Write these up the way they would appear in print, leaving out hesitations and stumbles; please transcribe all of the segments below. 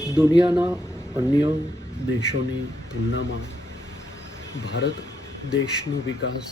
દુનિયાના અન્ય દેશોની તુલનામાં ભારત દેશનો વિકાસ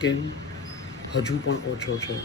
કેમ હજુ પણ ઓછો છે?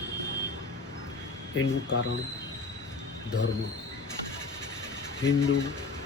એનું કારણ ધર્મ. હિન્દુ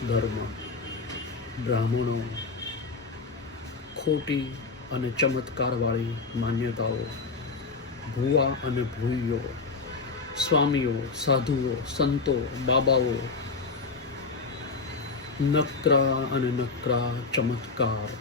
ધર્મ, બ્રાહ્મણો, ખોટી અને ચમત્કારવાળી માન્યતાઓ, ભૂવા અને ભૂઈઓ, સ્વામીઓ, સાધુઓ, સંતો, બાબાઓ, નકરા અને નકરા ચમત્કાર.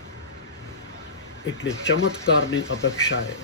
એટલે ચમત્કારની અપેક્ષાએ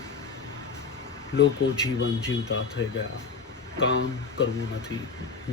લોકો જીવન જીવતા થઈ ગયા. કામ કરવું નથી,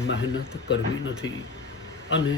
મહેનત કરવી નથી અને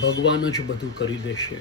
ભગવાન જ બધું કરી દેશે.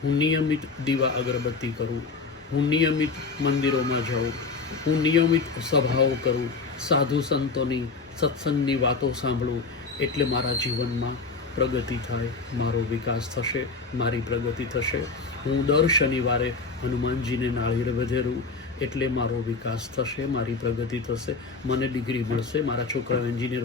હું નિયમિત દીવા અગરબત્તી કરું, હું નિયમિત મંદિરોમાં જાઉં, હું નિયમિત સભાઓ કરું, સાધુ સંતોની સત્સંગની વાતો સાંભળું, એટલે મારા જીવનમાં પ્રગતિ થાય, મારો વિકાસ થશે, મારી પ્રગતિ થશે. હું દર શનિવારે હનુમાનજીને નાળિયેર વધેરું, એટલે મારો વિકાસ થશે, મારી પ્રગતિ થશે, મને ડિગ્રી મળશે, મારા છોકરાઓ એન્જિનિયર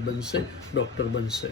બનશે, ડૉક્ટર બનશે.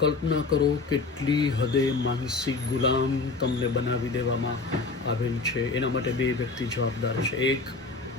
કલ્પના કરો કેટલી હદે માનસિક ગુલામ તમને બનાવી દેવામાં આવેલ છે. એના માટે બે વ્યક્તિ જવાબદાર છે. એક,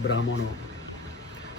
બ્રાહ્મણો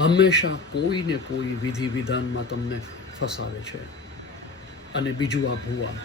હંમેશા કોઈ ને કોઈ વિધિ વિધાનમાં તમને ફસાવે છે. અને બીજું આ ભૂવા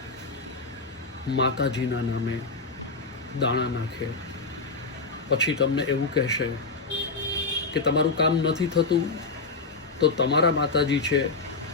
માતાજીના નામે દાણા નાખે, પછી તમને એવું કહેશે કે તમારું કામ નથી થતું તો તમારા માતાજી છે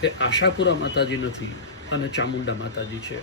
એ આશાપુરા માતાજી નથી અને ચામુંડા માતાજી છે.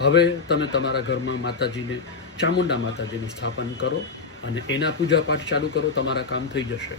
હવે તમે તમારા ઘરમાં માતાજીને, ચામુંડા માતાજીનું સ્થાપન કરો અને એના પૂજાપાઠ ચાલુ કરો, તમારા કામ થઈ જશે.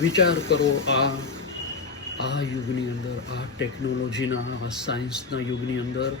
વિચાર કરો, આ યુગની અંદર, આ ટેકનોલોજીના, આ સાયન્સના યુગની અંદર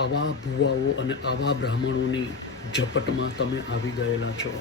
આવા ભુવાઓ અને આવા બ્રાહ્મણોની ઝપટમાં તમે આવી ગયેલા છો.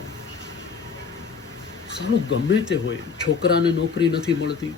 સારું, ગમે તે હોય, છોકરાને નોકરી નથી મળતી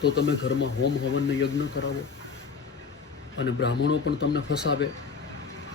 તો તમે ઘરમાં હોમ હવનને યજ્ઞ કરાવો અને બ્રાહ્મણો પણ તમને ફસાવે.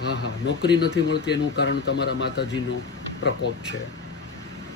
હા, નોકરી નથી મળતી એનું કારણ તમારા માતાજીનો પ્રકોપ છે.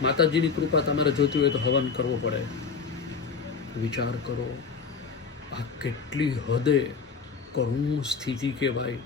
માતાજીની કૃપા તમારે જોતી હોય તો હવન કરવો પડે. વિચાર કરો, આ કેટલી હદે કરુણ સ્થિતિ કહેવાય.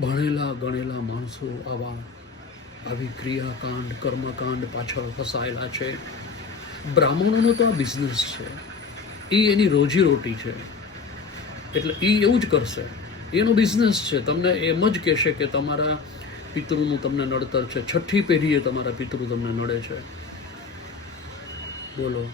ભણેલા ગણેલા માણસો આવી ક્રિયાકાંડ, કર્મકાંડ પાછળ ફસાયેલા છે. બ્રાહ્મણોનો તો આ બિઝનેસ છે, એ એની રોજીરોટી છે, એટલે એ એવું જ કરશે. એનો બિઝનેસ છે. તમને એમ જ કહેશે કે તમારા પિતૃનું તમને નડતર છે, 6ઠ્ઠી પેઢીએ તમારા પિતૃ તમને નડે છે. બોલો,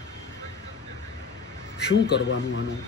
શું કરવાનું આનું?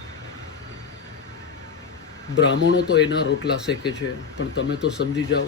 બ્રાહ્મણો તો એના રોટલા શેકે છે, પણ તમે તો સમજી જાઓ,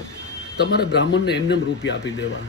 તમારે બ્રાહ્મણને એમને રૂપિયા આપી દેવા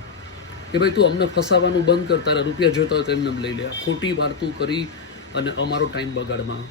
કે ભાઈ તું અમને ફસાવાનું બંધ કર, તારા રૂપિયા જોતા હોય તો એમને લઈ લે. ખોટી વાર્તું કરી અને અમારો ટાઈમ બગાડમાં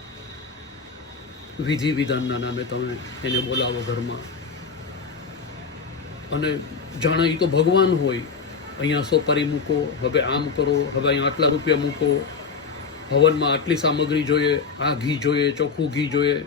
વિધિ વિધાનના નામે તમે એને બોલાવો ઘરમાં અને જાણે એ તો ભગવાન હોય. અહીંયા સોપારી મૂકો, હવે આમ કરો, હવે અહીંયા આટલા રૂપિયા મૂકો, હવનમાં આટલી સામગ્રી જોઈએ, આ ઘી જોઈએ, ચોખ્ખું ઘી જોઈએ.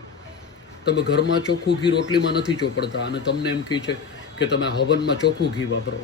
તમે ઘરમાં ચોખ્ખું ઘી રોટલીમાં નથી ચોપડતા અને તમને એમ કહે છે કે તમે હવનમાં ચોખ્ખું ઘી વાપરો.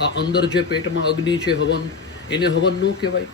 આ અંદર જે પેટમાં અગ્નિ છે હવન, એને હવન ન કહેવાય.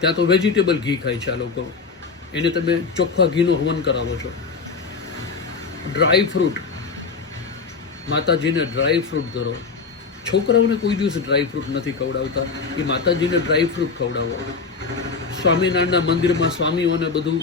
ત્યાં તો વેજીટેબલ ઘી ખાય છે આ લોકો, એને તમે ચોખ્ખા ઘીનો હવન કરાવો છો. ડ્રાય ફ્રૂટ, માતાજીને ડ્રાય ફ્રૂટ ધરો. છોકરાઓને કોઈ દિવસ ડ્રાય ફ્રૂટ નથી ખવડાવતા, એ માતાજીને ડ્રાય ફ્રૂટ ખવડાવો. સ્વામિનારાયણના મંદિરમાં સ્વામીઓને બધું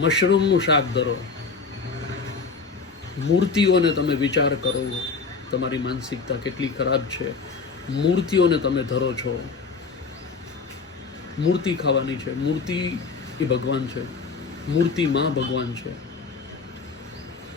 મશરૂમનું શાક ધરો. મૂર્તિઓને તમે વિચાર કરો, તમારી માનસિકતા કેટલી ખરાબ છે. મૂર્તિઓને તમે ધરો છો. મૂર્તિ ખાવાની છે, મૂર્તિ એ ભગવાન છે, મૂર્તિમાં ભગવાન છે.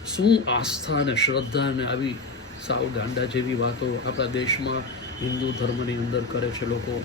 શું આસ્થા અને શ્રદ્ધા અને આવી સાવ ગાંડા જેવી વાતો આપણા દેશમાં હિન્દુ ધર્મની અંદર કરે છે લોકો.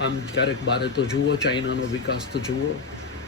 આમ ક્યારેક બારે તો જુઓ, ચાઇનાનો વિકાસ તો જુઓ,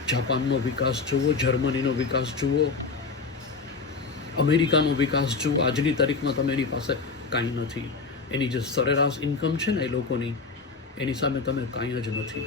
જાપાનનો વિકાસ જુઓ, જર્મનીનો વિકાસ જુઓ, અમેરિકાનો વિકાસ જુઓ. આજની તારીખમાં તમે એની પાસે કાંઈ નથી. એની જે સરેરાશ ઇન્કમ છે ને એ લોકોની, એની સામે તમે કાંઈ જ નથી.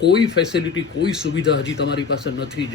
કોઈ ફેસિલિટી, કોઈ સુવિધા હજી તમારી પાસે નથી જ.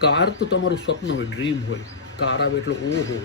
કાર તો તમારું સ્વપ્ન હોય, ડ્રીમ હોય. કાર આવે એટલે ઓહો,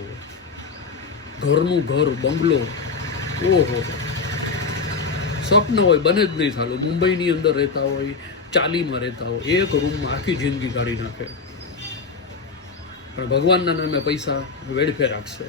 ઘરનું ઘર, બંગલો, ઓહો. સ્વપ્ન હોય બને જ નહીં થાલું. મુંબઈની અંદર રહેતા હોય, ચાલીમાં રહેતા હોય, એક રૂમમાં આખી જિંદગી કાઢી નાખે, પણ ભગવાનના નામે પૈસા વેડફે રાખશે.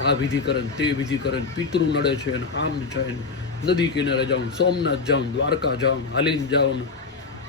આ વિધિ કરે ને તે વિધિ કરે ને પિતૃ નડે છે ને આમ જાય ને નદી કિનારે જાઉં, સોમનાથ જાઉં, દ્વારકા જાઉં, હાલીને જાઉં,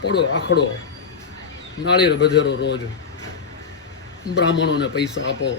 પડો આખડો, નાળિયેર બધેરો રોજ, બ્રાહ્મણોને પૈસા આપો,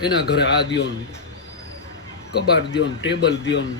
એના ઘરે આ દ્યો ને કબાટ દ્યો ને ટેબલ દ્યો ને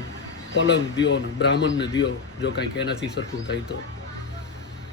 પલંગ દ્યો ને બ્રાહ્મણને દ્યો. જો કાંઈક એનાથી સરખું થાય તો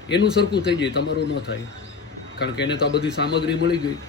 એનું સરખું થઈ જાય, તમારું ન થાય, કારણ કે એને તો આ બધી સામગ્રી મળી ગઈ.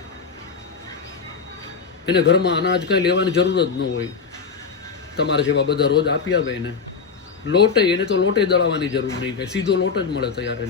એને ઘરમાં અનાજ કંઈ લેવાની જરૂર જ ન હોય. તમારે જેવા બધા રોજ આપી આવે એને લોટે, એને તો લોટે દળાવવાની જરૂર નહીં, કે સીધો લોટ જ મળે તૈયાર.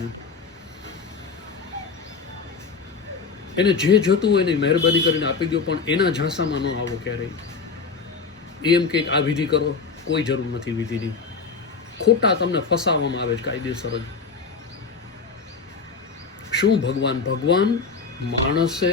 એને જે જોતું હોય એની મહેરબાની કરીને આપી દો, પણ એના ઝાંસામાં ન આવો ક્યારેય. એમ કે આ વિધિ કરો, કોઈ જરૂર નથી વિધિની. ખોટા તમને ફસાવવામાં આવે છે કાયદેસર જ. શું ભગવાન માણસે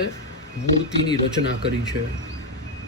મૂર્તિની રચના કરી છે.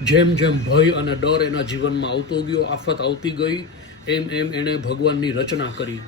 જેમ જેમ ભય અને ડર એના જીવનમાં આવતો ગયો, આફત આવતી ગઈ, એમ એમ એણે ભગવાનની રચના કરી.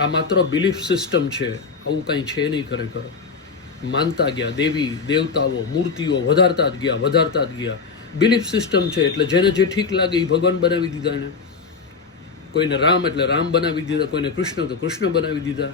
આ માત્ર બિલીફ સિસ્ટમ છે, આવું કંઈ છે નહીં ખરેખર. માનતા ગયા, દેવી દેવતાઓ મૂર્તિઓ વધારતા જ ગયા. બિલીફ સિસ્ટમ છે, એટલે જેને જે ઠીક લાગે એ ભગવાન બનાવી દીધા. એને કોઈને રામ એટલે રામ બનાવી દીધા, કોઈને કૃષ્ણ તો કૃષ્ણ બનાવી દીધા.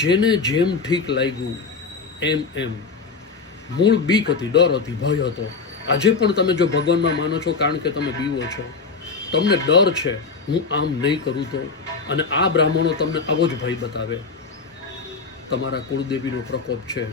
જેને જેમ ઠીક લાગ્યું એમ એમ. મૂળ બીક હતી, ડર હતી, ભય હતો. આજે પણ તમે જો ભગવાનમાં માનો છો કારણ કે તમે બીવો છો, તમને ડર છે હું આમ નહીં કરું તો, અને આ બ્રાહ્મણો તમને આવો જ ભય બતાવે. તમારા કુળદેવીનો પ્રકોપ છે,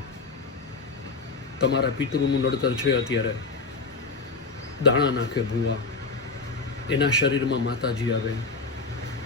તમારા પિતૃનું નડતર છે. અત્યારે દાણા નાખે ભૂવા, એના શરીરમાં માતાજી આવે,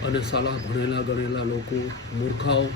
અને સાલા ભણેલા ગણેલા લોકો મૂર્ખાઓ,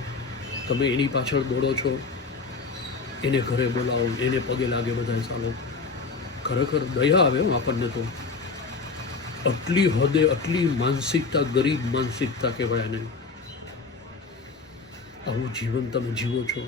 તમે એની પાછળ દોડો છો. એને ઘરે બોલાવો, એને પગે લાગે બધા સાલો. ખરેખર દયા આવે આપણને તો. આટલી હદે આટલી માનસિકતા, ગરીબ માનસિકતા કહેવાય એને. આવું જીવન તમે જીવો છો.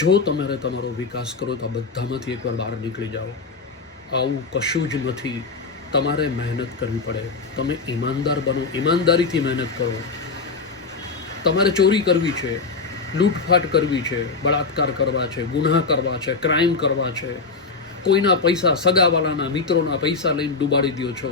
જો તમારે તમારો વિકાસ કરો તો આ બધામાંથી એકવાર બહાર નીકળી જાઓ. આવું કશું જ નથી. તમારે મહેનત કરવી પડે. તમે ઈમાનદાર બનો, ઈમાનદારીથી મહેનત કરો. તમારે ચોરી કરવી છે, લૂંટફાટ કરવી છે, બળાત્કાર કરવા છે, ગુનાહ કરવા છે, ક્રાઇમ કરવા છે, કોઈના પૈસા, સગાવાલાના મિત્રોના પૈસા લઈને ડૂબાડી દો છો.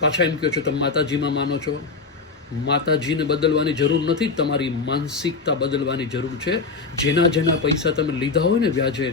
પાછા એમ કહો છો તમે માતાજીમાં માનો છો. માતાજીને બદલવાની જરૂર નથી, તમારી માનસિકતા બદલવાની જરૂર છે. જેના પૈસા તમે લીધા હોય ને વ્યાજે,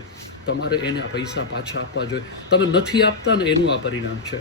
તમારે એને આ પૈસા પાછા આપવા જોઈએ. તમે નથી આપતા ને એનું આ પરિણામ છે,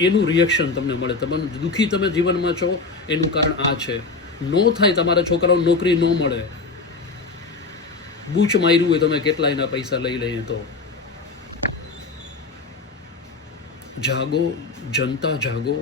એનું રિએક્શન તમને મળે. તમે દુઃખી તમે જીવનમાં છો એનું કારણ આ છે. નો થાય, તમારા છોકરાઓને નોકરી ન મળે, બૂચ માર્યું હોય તમે કેટલા એના પૈસા લઈ લઈએ તો. જાગો, જનતા જાગો,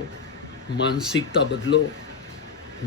માનસિકતા બદલો,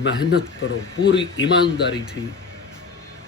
મહેનત કરો પૂરી ઈમાનદારીથી.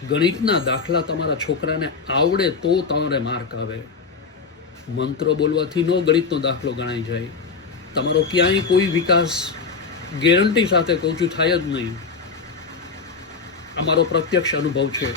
ગણિતના દાખલા તમારા છોકરાને આવડે તો તમારે માર્ક આવે. મંત્ર બોલવાથી નો ગણિતનો દાખલો ગણાઈ જાય. તમારો ક્યાંય કોઈ વિકાસ ગેરંટી સાથે કહું છું થાય જ નહીં. અમારો પ્રત્યક્ષ અનુભવ છે.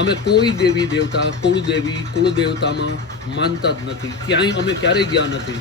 અમે કોઈ દેવી દેવતા, કુળદેવતામાં માનતા જ નથી. ક્યાંય અમે ક્યારેય ગયા નથી.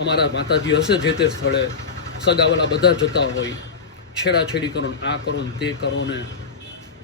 અમારા માતાજી હશે જે તે સ્થળે, સગાવાલા બધા જતા હોય, છેડાછેડી કરો ને આ કરો ને તે કરો ને.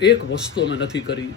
એક વસ્તુ અમે નથી કરી.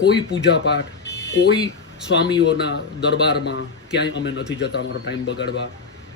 કોઈ પૂજા પાઠ, કોઈ સ્વામીઓના દરબારમાં ક્યાંય અમે નથી જતા અમારો ટાઈમ બગાડવા.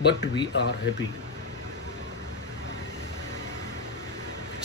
But we are happy.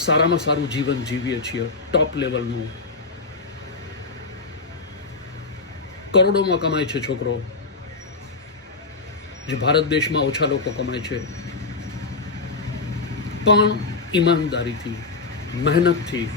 સારામાં સારું જીવન જીવીએ છીએ, ટોપ લેવલનું. કરોડોમાં કમાય છે છોકરો, જે ભારત દેશમાં ઓછા લોકો કમાય છે. પણ ઈમાનદારીથી, મહેનતથી.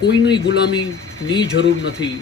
કોઈની ગુલામીની જરૂર નથી.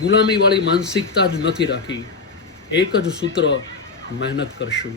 ગુલામીવાળી માનસિકતા જ નથી રાખી. એક જ સૂત્ર, મહેનત કરશું.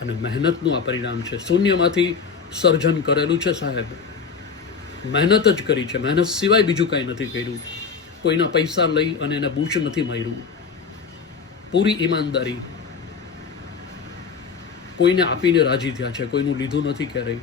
અને મહેનતનું આ પરિણામ છે. શૂન્યમાંથી સર્જન કરેલું છે સાહેબ. મહેનત જ કરી છે, મહેનત સિવાય બીજું કાંઈ નથી કર્યું. કોઈના પૈસા લઈ અને એને બૂચ નથી માર્યું. પૂરી ઈમાનદારી. કોઈને આપીને રાજી થયા છે, કોઈનું લીધું નથી ક્યારેય.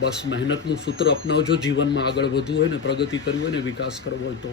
બસ મહેનતનું સૂત્ર અપનાવજો. જીવનમાં આગળ વધવું હોય ને, પ્રગતિ કરવી હોય ને, વિકાસ કરવો હોય તો.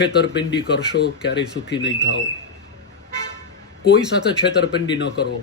છેતરપિંડી કરશો ક્યારેય સુખી નહીં થાઓ. કોઈ સાથે છેતરપિંડી ન કરો.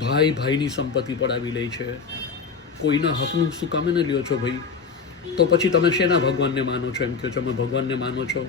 ભાઈ ભાઈની સંપત્તિ પડાવી લે છે. કોઈના હકનું શું કામે ન લ્યો છો ભાઈ? તો પછી તમે શેના ભગવાનને માનો છો? એમ કહો છો અમે ભગવાનને માનો છો.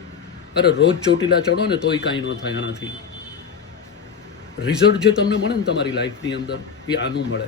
અરે રોજ ચોટીલા ચડો ને તોય કાંઈ ન થાય આનાથી. રિઝલ્ટ જે તમને મળે ને તમારી લાઈફની અંદર એ આનું મળે.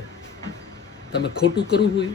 તમે ખોટું કરવું હોય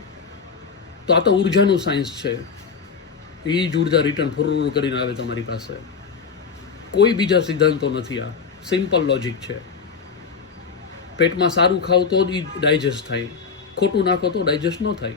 તો આ તો ઉર્જાનું સાયન્સ છે. એ જ ઉર્જા રિટર્ન ફુર કરીને આવે તમારી પાસે. કોઈ બીજા સિદ્ધાંતો નથી. આ સિમ્પલ લોજિક છે. પેટમાં સારું ખાવ તો જ ડાયજેસ્ટ થાય. ખોટું નાખો તો ડાયજેસ્ટ ન થાય.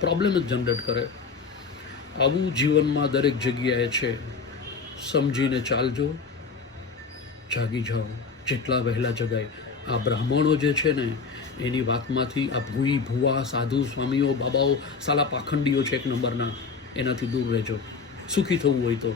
પ્રોબ્લેમ જ જનરેટ કરે. આવું જીવનમાં દરેક જગ્યાએ છે. સમજીને ચાલજો, જાગી જાઓ જેટલા વહેલા જગાય. આ બ્રાહ્મણો જે છે ને એની વાતમાંથી આ ભૂઈ ભુવા સાધુ સ્વામીઓ બાબાઓ સાલા પાખંડીઓ છે એક નંબરના, એનાથી દૂર રહેજો સુખી થવું હોય તો.